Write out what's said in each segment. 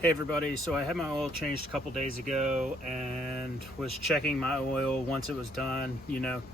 Hey everybody, so I had my oil changed a couple days ago and was checking my oil once it was done,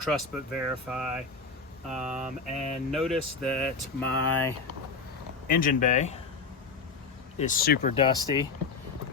trust but verify, and noticed that my engine bay is super dusty,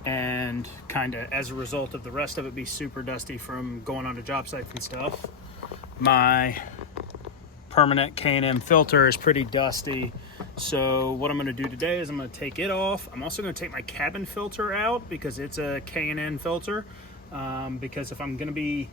and kind of as a result of the rest of it be super dusty from going on to job sites and stuff. My permanent K&M filter is pretty dusty. So what I'm going to do today is I'm going to take it off. I'm also going to take my cabin filter out because it's a K&N filter, because if I'm going to be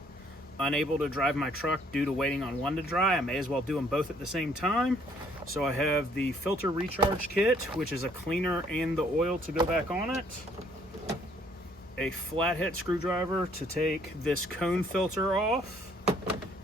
unable to drive my truck due to waiting on one to dry, I may as well do them both at the same time. So I have the filter recharge kit, which is a cleaner and the oil to go back on it, a flathead screwdriver to take this cone filter off,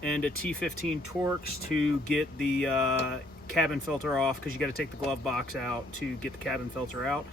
and a T15 Torx to get the cabin filter off, because you got to take the glove box out to get the cabin filter out.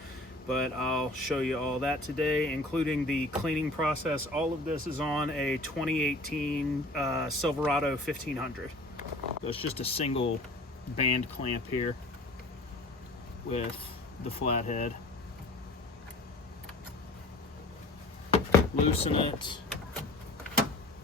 But I'll show you all that today, including the cleaning process. All of this is on a 2018 Silverado 1500. So it's just a single band clamp here with the flathead. Loosen it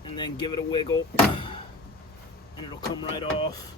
and then give it a wiggle and it'll come right off.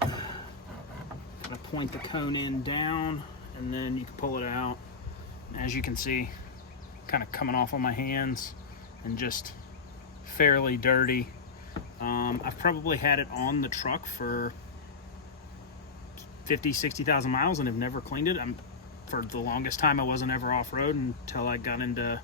I point the cone in down and then you can pull it out. As you can see, kind of coming off on my hands and just fairly dirty. I've probably had it on the truck for 50-60,000 miles and have never cleaned it. For the longest time I wasn't ever off-road until I got into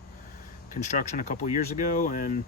construction a couple years ago, and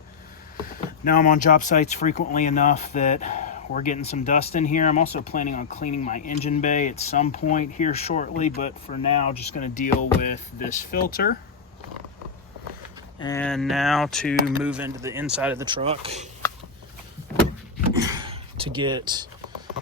now I'm on job sites frequently enough that we're getting some dust in here. I'm also planning on cleaning my engine bay at some point here shortly, but for now just going to deal with this filter. And now to move into the inside of the truck to get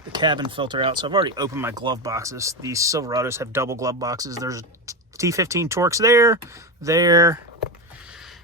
the cabin filter out. So I've already opened my glove boxes. These Silverados have double glove boxes. There's a T15 Torx there,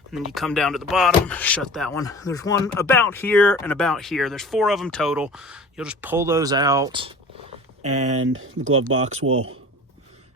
and then you come down to the bottom, shut that one. There's one about here and about here. There's 4 of them total. You'll just pull those out and the glove box will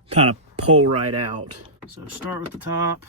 kind of pull right out. So start with the top.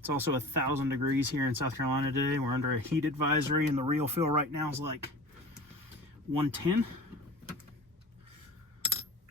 It's also 1,000 degrees here in South Carolina today. We're under a heat advisory and the real feel right now is like 110.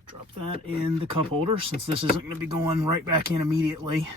Drop that in the cup holder since this isn't going to be going right back in immediately.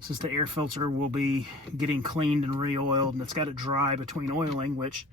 Since the air filter will be getting cleaned and re-oiled, and it's got to dry between oiling, which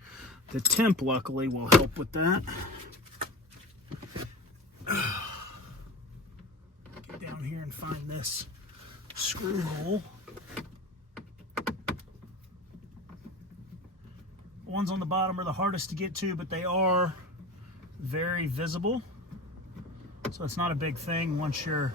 the temp luckily will help with that. Get down here and find this screw hole. The ones on the bottom are the hardest to get to, but they are very visible. So it's not a big thing once you're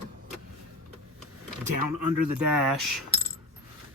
down under the dash.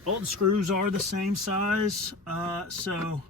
All the screws are the same size, so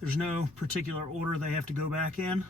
there's no particular order they have to go back in.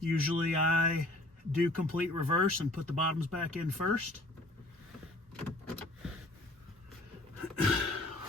Usually I do complete reverse and put the bottoms back in first.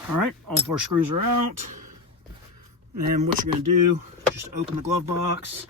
All right, all 4 screws are out. And what you're going to do, just open the glove box,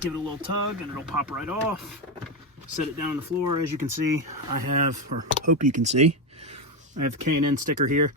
give it a little tug, and it'll pop right off. Set it down on the floor. As you can see, I have, or hope you can see, I have the K&N sticker here.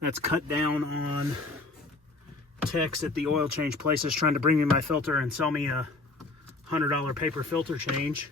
That's cut down on techs at the oil change places trying to bring me my filter and sell me a $100 paper filter change.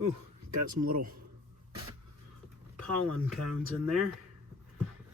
Ooh, got some little pollen cones in there.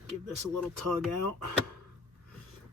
Give this a little tug out.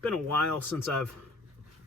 Been a while since I've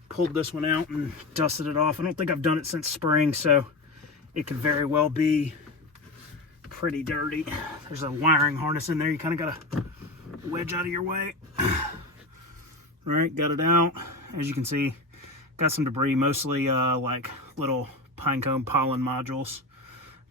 pulled this one out and dusted it off. I don't think I've done it since spring, so it could very well be pretty dirty. There's a wiring harness in there. You kind of got to wedge out of your way. All right, got it out. As you can see, got some debris, mostly like little pinecone pollen modules,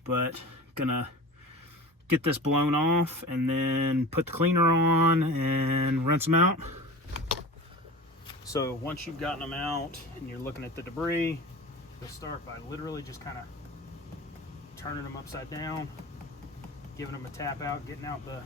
but gonna get this blown off and then put the cleaner on and rinse them out. So once you've gotten them out and you're looking at the debris, you'll start by literally just kind of turning them upside down, giving them a tap out, getting out the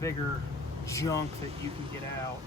bigger junk that you can get out.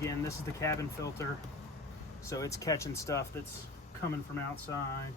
Again, this is the cabin filter. So it's catching stuff that's coming from outside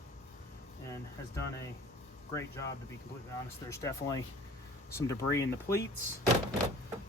and has done a great job, to be completely honest. There's definitely some debris in the pleats.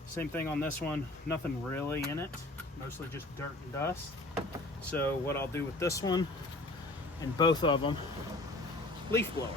Same thing on this one, nothing really in it, mostly just dirt and dust. So what I'll do with this one and both of them, leaf blower.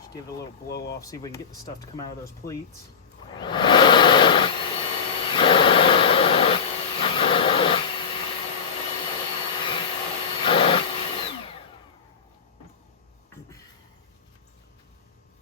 Just give it a little blow off, see if we can get the stuff to come out of those pleats.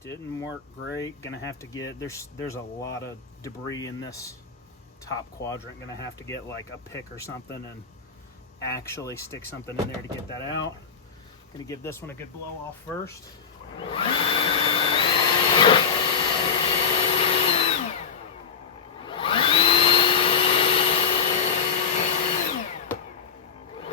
Didn't work great. Gonna have to get, there's a lot of debris in this top quadrant. Gonna have to get like a pick or something and actually stick something in there to get that out. Gonna give this one a good blow off first.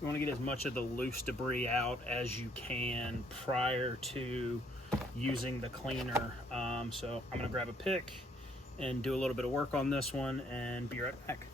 You want to get as much of the loose debris out as you can prior to using the cleaner. So I'm going to grab a pick and do a little bit of work on this one and be right back.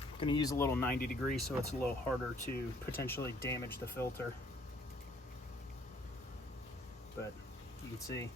I'm going to use a little 90 degree so it's a little harder to potentially damage the filter. But you can see,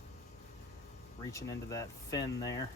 reaching into that fin there,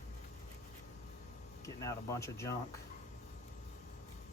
getting out a bunch of junk.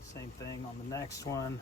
Same thing on the next one.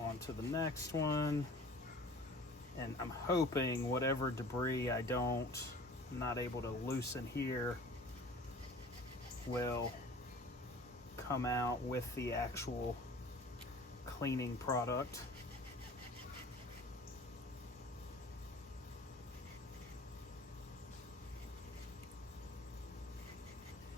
On to the next one, and I'm hoping whatever debris I'm not able to loosen here will come out with the actual cleaning product.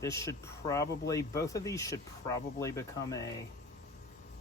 This should probably, both of these should probably become a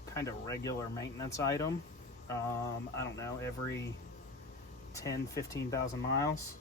kind of regular maintenance item. I don't know, every 10, 15,000 miles.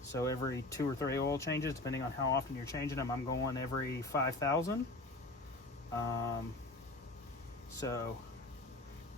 So every 2 or 3 oil changes, depending on how often you're changing them. I'm going every 5,000. So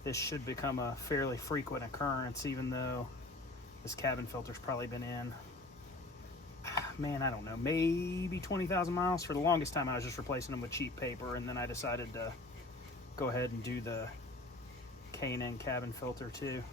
this should become a fairly frequent occurrence, even though this cabin filter's probably been in, man, I don't know, maybe 20,000 miles. For the longest time I was just replacing them with cheap paper, and then I decided to go ahead and do the K&N cabin filter too.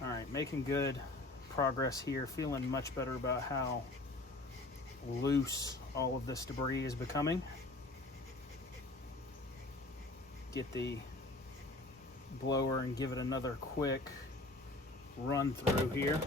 All right, making good progress here, feeling much better about how loose all of this debris is becoming. Get the blower and give it another quick run through here.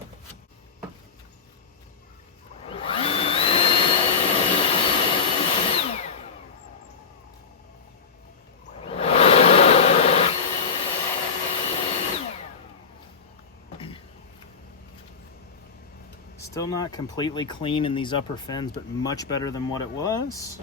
Still not completely clean in these upper fins, but much better than what it was.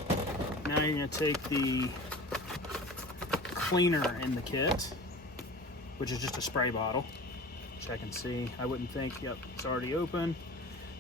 Now you're going to take the cleaner in the kit, which is just a spray bottle, which I can see. I wouldn't think, yep, it's already open.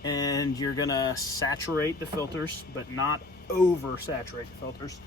And you're going to saturate the filters, but not over-saturate the filters.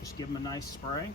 Just give them a nice spray.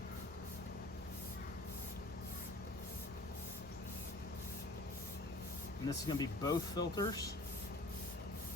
And this is going to be both filters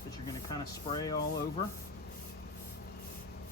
that you're going to kind of spray all over,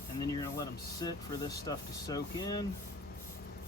and then you're going to let them sit for this stuff to soak in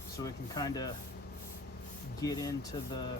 so it can kind of get into the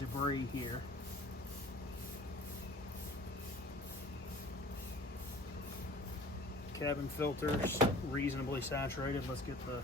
debris here. Cabin filters reasonably saturated. Let's get the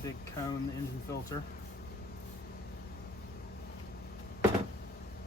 big cone, the engine filter.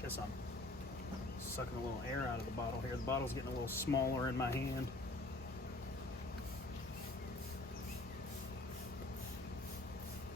Guess I'm sucking a little air out of the bottle here. The bottle's getting a little smaller in my hand.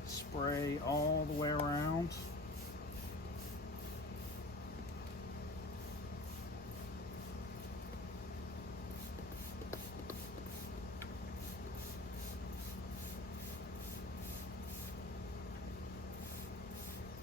Spray all the way around.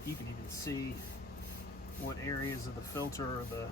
You can even see what areas of the filter are the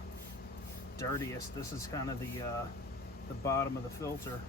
dirtiest. This is kind of the bottom of the filter.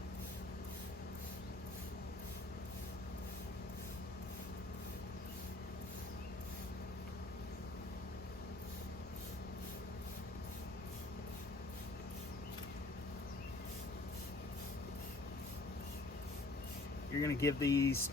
You're gonna give these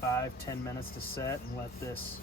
5-10 minutes to set and let this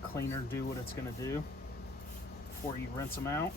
cleaner do what it's gonna do before you rinse them out.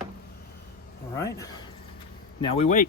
All right, now we wait.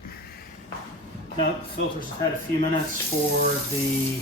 Now the filters have had a few minutes for the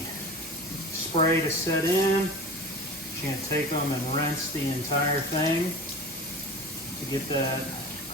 spray to set in. You're gonna take them and rinse the entire thing to get that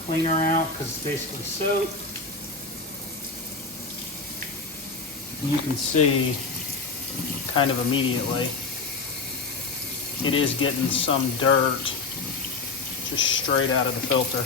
cleaner out because it's basically soap. And you can see kind of immediately it is getting some dirt just straight out of the filter.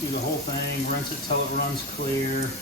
Do the whole thing, rinse it till it runs clear.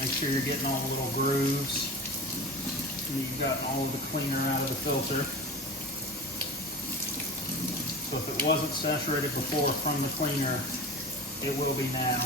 Make sure you're getting all the little grooves. And you've gotten all of the cleaner out of the filter. So if it wasn't saturated before from the cleaner, it will be now.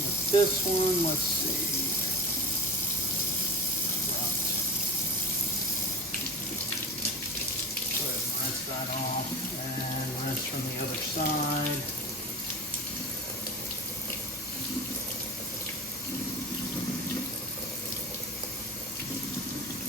With this one, let's see. Rinse that off and rinse from the other side.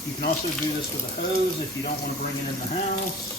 You can also do this with a hose if you don't want to bring it in the house.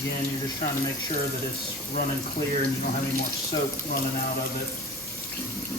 Again, you're just trying to make sure that it's running clear and you don't have any more soap running out of it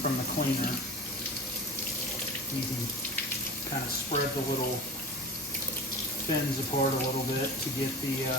from the cleaner. You can kind of spread the little fins apart a little bit to get the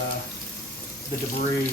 debris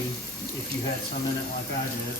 if you had some in it like I did.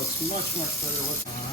Looks much better.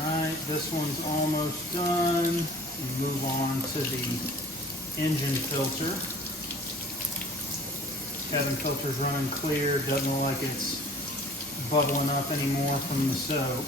Alright, this one's almost done. We move on to the engine filter. Cabin filter's running clear, doesn't look like it's bubbling up anymore from the soap.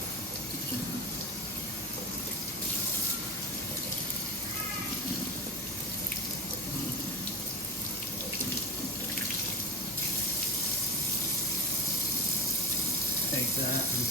Take that and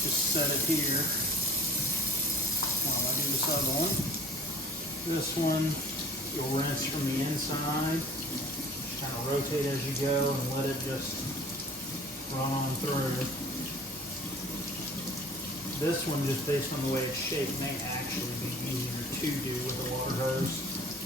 just set it here while I do this other one. This one, you'll rinse from the inside. Just kind of rotate as you go and let it just run on through. This one, just based on the way it's shaped, may actually be easier to do with a water hose,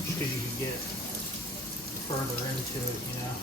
just because you can get further into it, you know.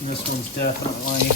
And this one's definitely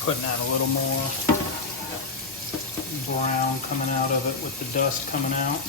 putting out a little more brown coming out of it with the dust coming out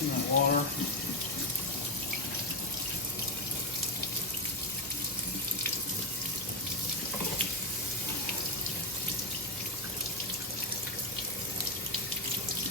in that water.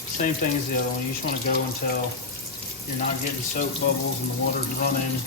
Same thing as the other one. You just want to go until you're not getting soap bubbles and the water's running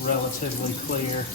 relatively clear.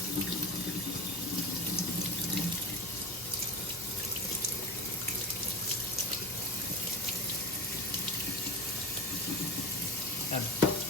I've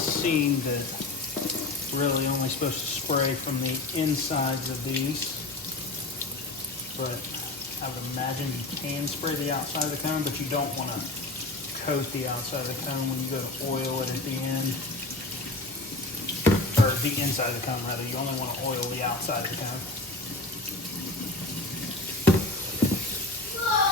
seen that really only supposed to spray from the insides of these, but I would imagine you can spray the outside of the cone, but you don't want to coat the outside of the cone when you go to oil it at the end, or the inside of the cone rather. You only want to oil the outside of the cone.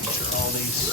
Make sure all these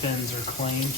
fins are clean.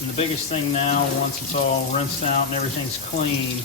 And the biggest thing now, once it's all rinsed out and everything's clean,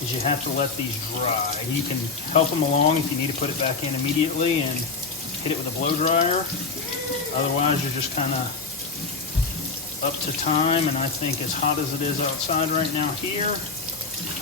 is you have to let these dry. You can help them along if you need to put it back in immediately and hit it with a blow dryer. Otherwise, you're just kind of up to time, and I think as hot as it is outside right now here,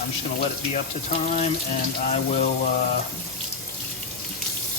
I'm just going to let it be up to time, and I will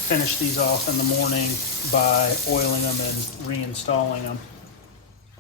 finish these off in the morning by oiling them and reinstalling them.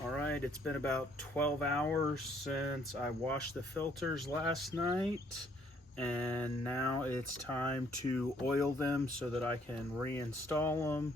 All right, it's been about 12 hours since I washed the filters last night, and now it's time to oil them so that I can reinstall them.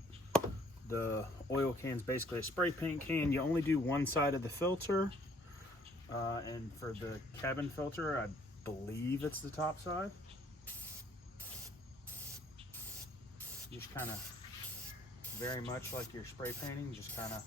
The oil can is basically a spray paint can. You only do one side of the filter, and for the cabin filter, I believe it's the top side. Just kind of, very much like your spray painting, just kind of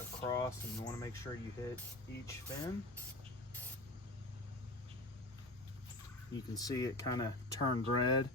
across, and you want to make sure you hit each fin. You can see it kind of turned red,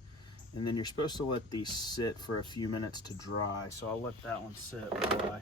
and then you're supposed to let these sit for a few minutes to dry. So I'll let that one sit while I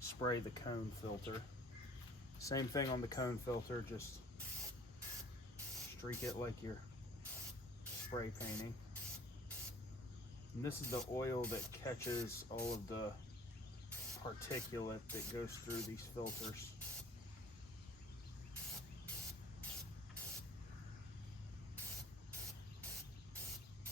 spray the cone filter. Same thing on the cone filter, just streak it like you're spray painting. And this is the oil that catches all of the particulate that goes through these filters.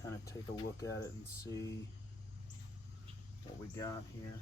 Kind of take a look at it and see what we got here.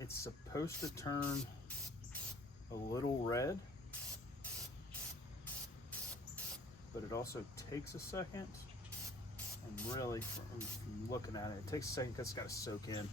It's supposed to turn a little red, but it also takes a second. And really, from looking at it, it takes a second because it's got to soak in.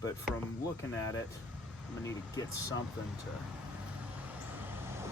But from looking at it, I'm gonna need to get something to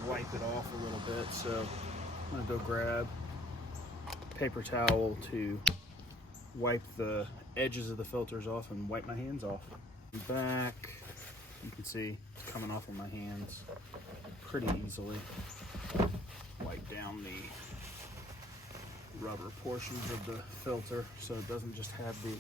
wipe it off a little bit. So I'm gonna go grab a paper towel to wipe the edges of the filters off and wipe my hands off. Back, you can see it's coming off of my hands pretty easily. Wipe down the rubber portions of the filter so it doesn't just have the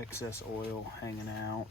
excess oil hanging out.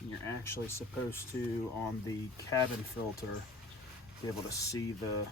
And you're actually supposed to, on the cabin filter, be able to see the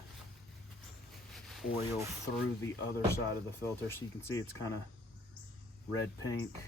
oil through the other side of the filter, so you can see it's kind of red pink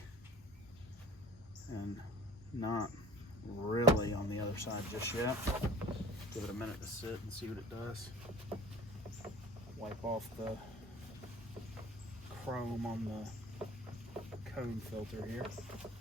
and not really on the other side just yet. Give it a minute to sit and see what it does. Wipe off the chrome on the cone filter here.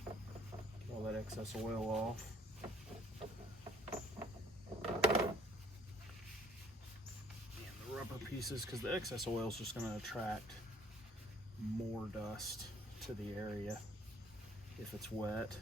Get all that excess oil off. And the rubber pieces, because the excess oil is just going to attract more dust to the area if it's wet,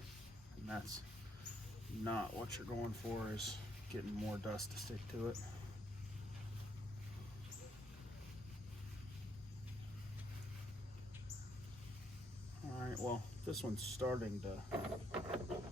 and that's not what you're going for, is getting more dust to stick to it. Alright, well, this one's starting to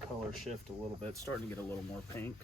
color shift a little bit, starting to get a little more pink.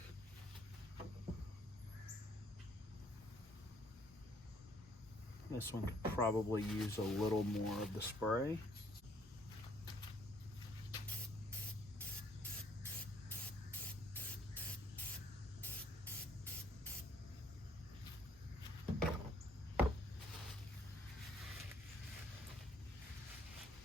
This one could probably use a little more of the spray.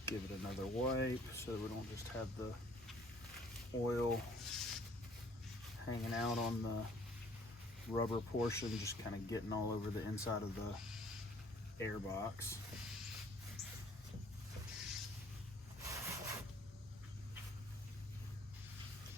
Give it another wipe so that we don't just have the oil hanging out on the rubber portion, just kind of getting all over the inside of the air box.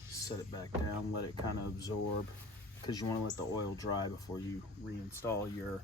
Set it back down, let it kind of absorb, because you want to let the oil dry before you reinstall your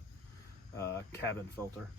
cabin filter.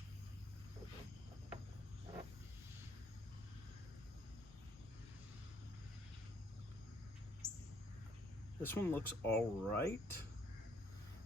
This one looks all right.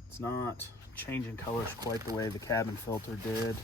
It's not changing colors quite the way the cabin filter did.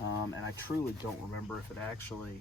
And I truly don't remember if it actually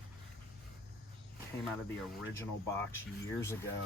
came out of the original box years ago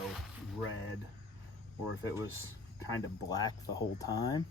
red, or if it was kind of black the whole time.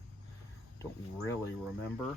Don't really remember.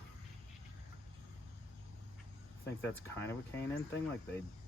I think that's kind of a K&N thing, like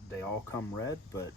they all come red, but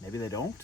maybe they don't.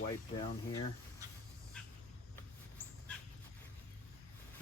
wipe down here.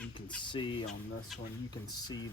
You can see on this one, you can see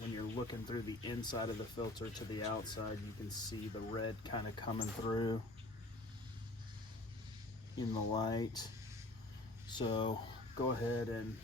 when you're looking through the inside of the filter to the outside, you can see the red kind of coming through in the light. So I'll go ahead and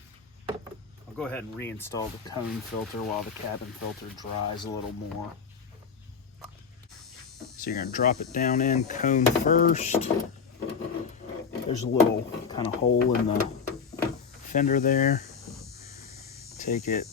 reinstall the cone filter while the cabin filter dries a little more. So you're gonna drop it down in cone first. There's a little kind of hole in the fender there. Take it,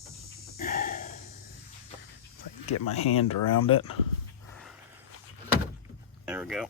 if I can get my hand around it. There we go.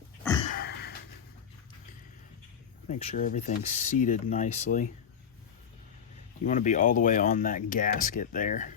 Make sure everything's seated nicely. You want to be all the way on that gasket there.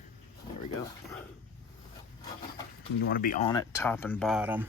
There we go. You want to be on it top and bottom.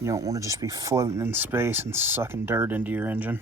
You don't want to just be floating in space and sucking dirt into your engine.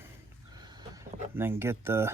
And then get the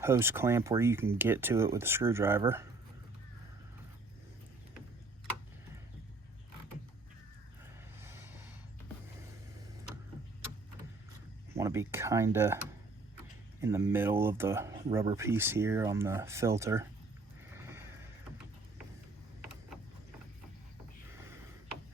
hose clamp where you can get to it with a screwdriver. Want to be kind of in the middle of the rubber piece here on the filter.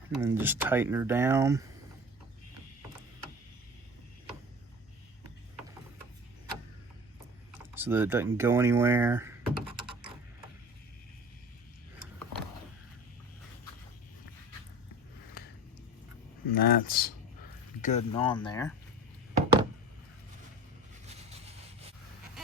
And then just tighten her down. So that it doesn't go anywhere. And that's good and on there.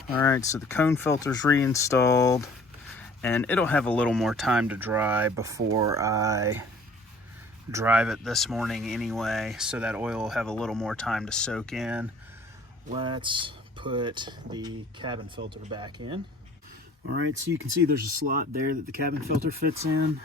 All right, so the cone filter's reinstalled, and it'll have a little more time to dry before I drive it this morning anyway, so that oil will have a little more time to soak in. Let's put the cabin filter back in. All right, so you can see there's a slot there that the cabin filter fits in.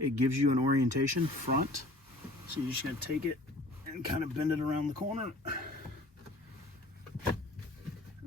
It gives you an orientation front. So you're just gonna take it and kind of bend it around the corner. And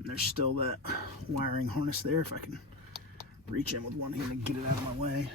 there's still that wiring harness there. If I can reach in with one hand and get it out of my way,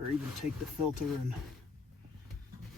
or even take the filter and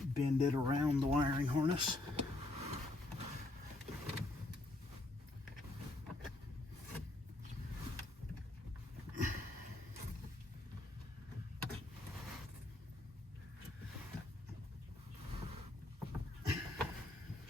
bend it around the wiring harness.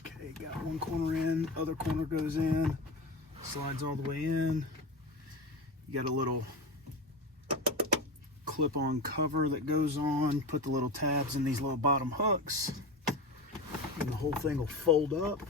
Okay, got one corner in, other corner goes in, slides all the way in. You got a little clip-on cover that goes on. Put the little tabs in these little bottom hooks, and the whole thing will fold up.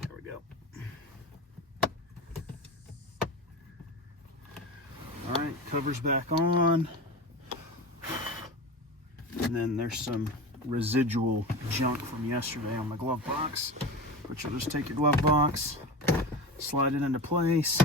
There we go. All right, cover's back on. And then there's some residual junk from yesterday on the glove box, but you'll just take your glove box, slide it into place,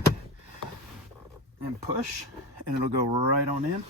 and push, and it'll go right on in.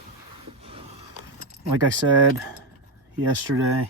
Like I said yesterday, I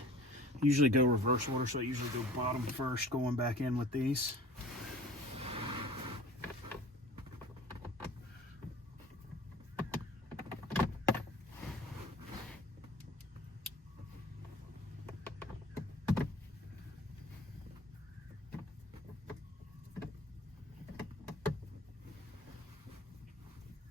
usually go reverse order, so I usually go bottom first, going back in with these.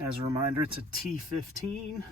As a reminder, it's a T15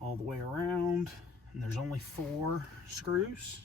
all the way around, and there's only 4 screws.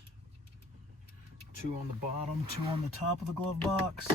2 on the bottom, 2 on the top of the glove box.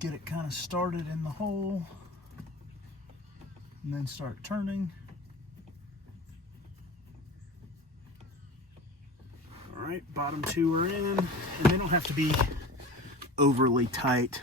Get it kind of started in the hole, and then start turning. All right, bottom 2 are in, and they don't have to be overly tight.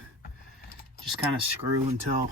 Just kind of screw until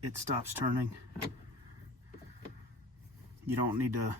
it stops turning. You don't need to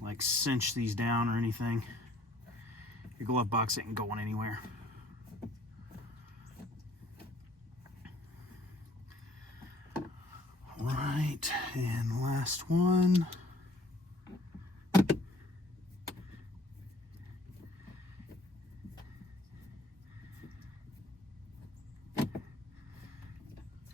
like cinch these down or anything. Your glove box isn't going anywhere. All right, and last one.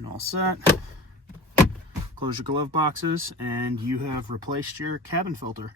and all set. Close your glove boxes and you have replaced your cabin filter.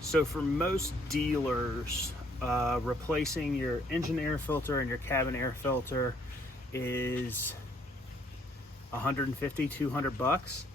So for most dealers, replacing your engine air filter and your cabin air filter is 150, 200 bucks.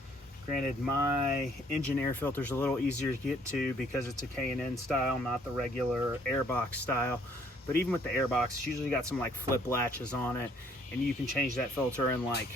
Granted, my engine air filter is a little easier to get to because it's a K&N style, not the regular airbox style. But even with the airbox, it's usually got some like flip latches on it, and you can change that filter in like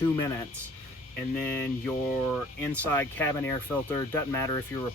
2 minutes. And then your inside cabin air filter, doesn't matter if you're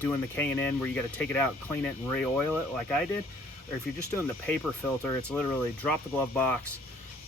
doing the K&N where you got to take it out, clean it, and re-oil it like I did, or if you're just doing the paper filter, it's literally drop the glove box,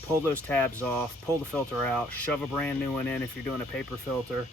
pull those tabs off, pull the filter out, shove a brand new one in if you're doing a paper filter,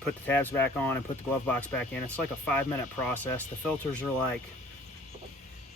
put the tabs back on and put the glove box back in. It's like a 5-minute process. The filters are like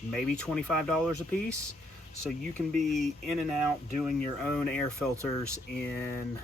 maybe $25 a piece. So you can be in and out doing your own air filters in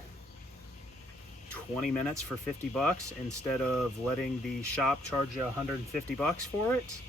20 minutes for 50 bucks instead of letting the shop charge you 150 bucks for it.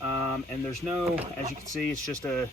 And there's no, as you can see, it's just a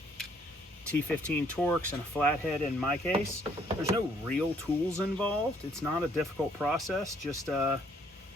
T15 Torx and a flathead in my case. There's no real tools involved. It's not a difficult process. Just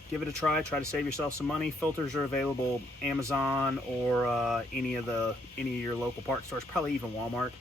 give it a try to save yourself some money. Filters are available Amazon or any of your local parts stores, probably even Walmart.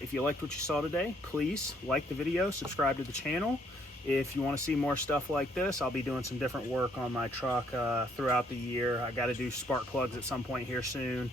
If you liked what you saw today, please like the video, subscribe to the channel. If you want to see more stuff like this, I'll be doing some different work on my truck throughout the year. I got to do spark plugs at some point here soon,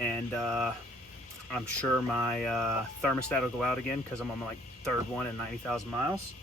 and I'm sure my thermostat will go out again because I'm on my third one in 90,000 miles.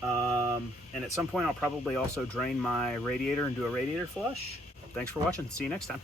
And at some point I'll probably also drain my radiator and do a radiator flush. Thanks for watching. See you next time.